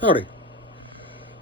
Howdy.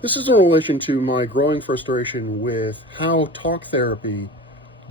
This is in relation to my growing frustration with how talk therapy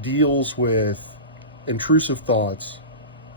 deals with intrusive thoughts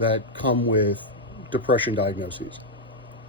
that come with depression diagnoses,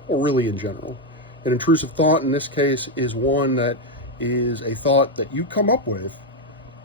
or really in general. An intrusive thought in this case is one that is a thought that you come up with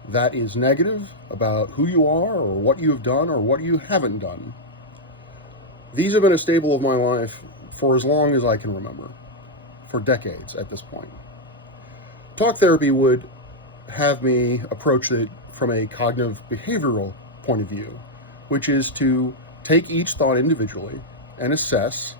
that is negative about who you are or what you have done or what you haven't done. These have been a staple of my life for as long as I can remember, for decades at this point. Talk therapy would have me approach it from a cognitive behavioral point of view, which is to take each thought individually and assess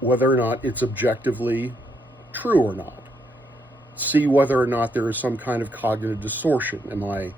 whether or not it's objectively true or not. See whether or not there is some kind of cognitive distortion. Am I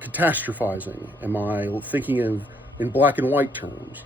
catastrophizing? Am I thinking in black and white terms?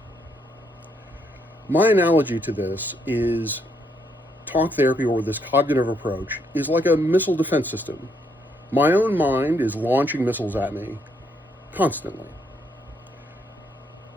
My analogy to this is talk therapy, or this cognitive approach, is like a missile defense system. My own mind is launching missiles at me constantly.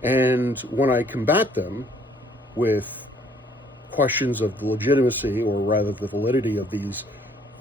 And when I combat them with questions of the legitimacy, or rather the validity of these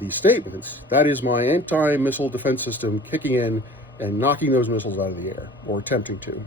statements, that is my anti-missile defense system kicking in and knocking those missiles out of the air, or attempting to.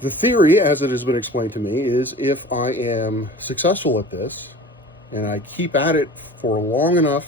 The theory, as it has been explained to me, is if I am successful at this, and I keep at it for long enough,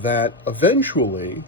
that eventually,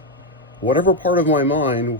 whatever part of my mind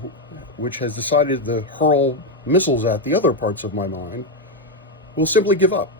which has decided to hurl missiles at the other parts of my mind will simply give up.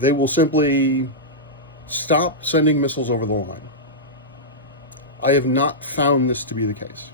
They will simply stop sending missiles over the line. I have not found this to be the case.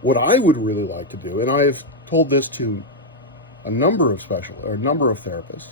What I would really like to do, and I've told this to a number of therapists,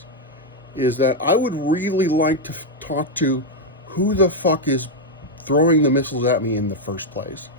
is that I would really like to talk to who the fuck is throwing the missiles at me in the first place,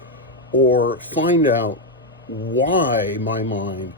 or find out why my mind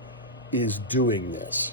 is doing this.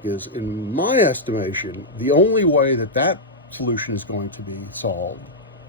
Because in my estimation, the only way that solution is going to be solved,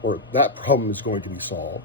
or that problem is going to be solved,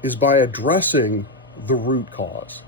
is by addressing the root cause.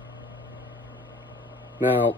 Now,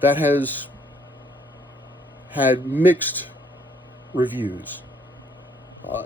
that has had mixed reviews.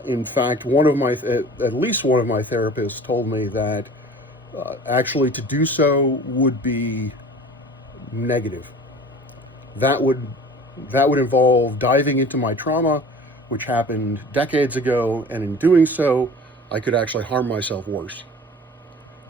In fact, at least one of my therapists told me that actually to do so would be negative. That would involve diving into my trauma, which happened decades ago, and in doing so, I could actually harm myself worse.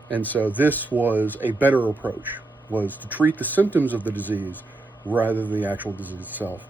And so this was a better approach, was to treat the symptoms of the disease rather than the actual disease itself.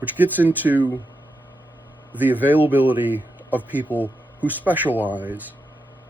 Which gets into the availability of people who specialize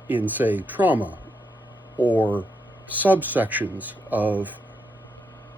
in, say, trauma or subsections of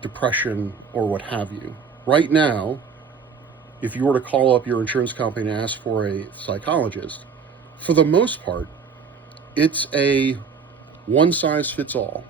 depression or what have you. Right now, if you were to call up your insurance company and ask for a psychologist, for the most part, it's a one-size-fits-all.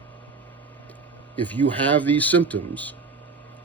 If you have these symptoms,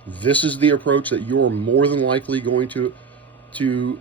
this is the approach that you're more than likely going to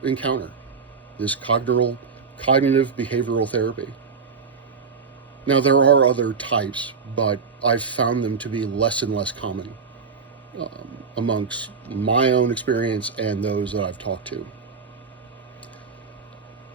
encounter, this cognitive behavioral therapy. Now, there are other types, but I've found them to be less and less common amongst my own experience and those that I've talked to.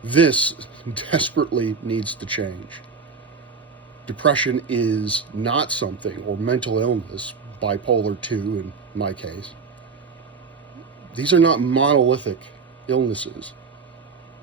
This desperately needs to change. Depression is not something, or mental illness, bipolar 2 in my case. These are not monolithic illnesses.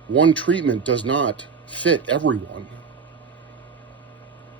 One treatment does not fit everyone.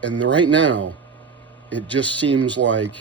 And right now, it just seems like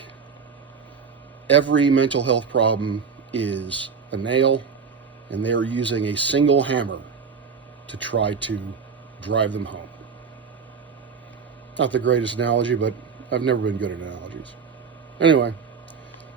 every mental health problem is a nail, and they're using a single hammer to try to drive them home. Not the greatest analogy, but I've never been good at analogies. Anyway,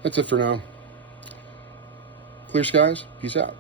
that's it for now. Clear skies, peace out.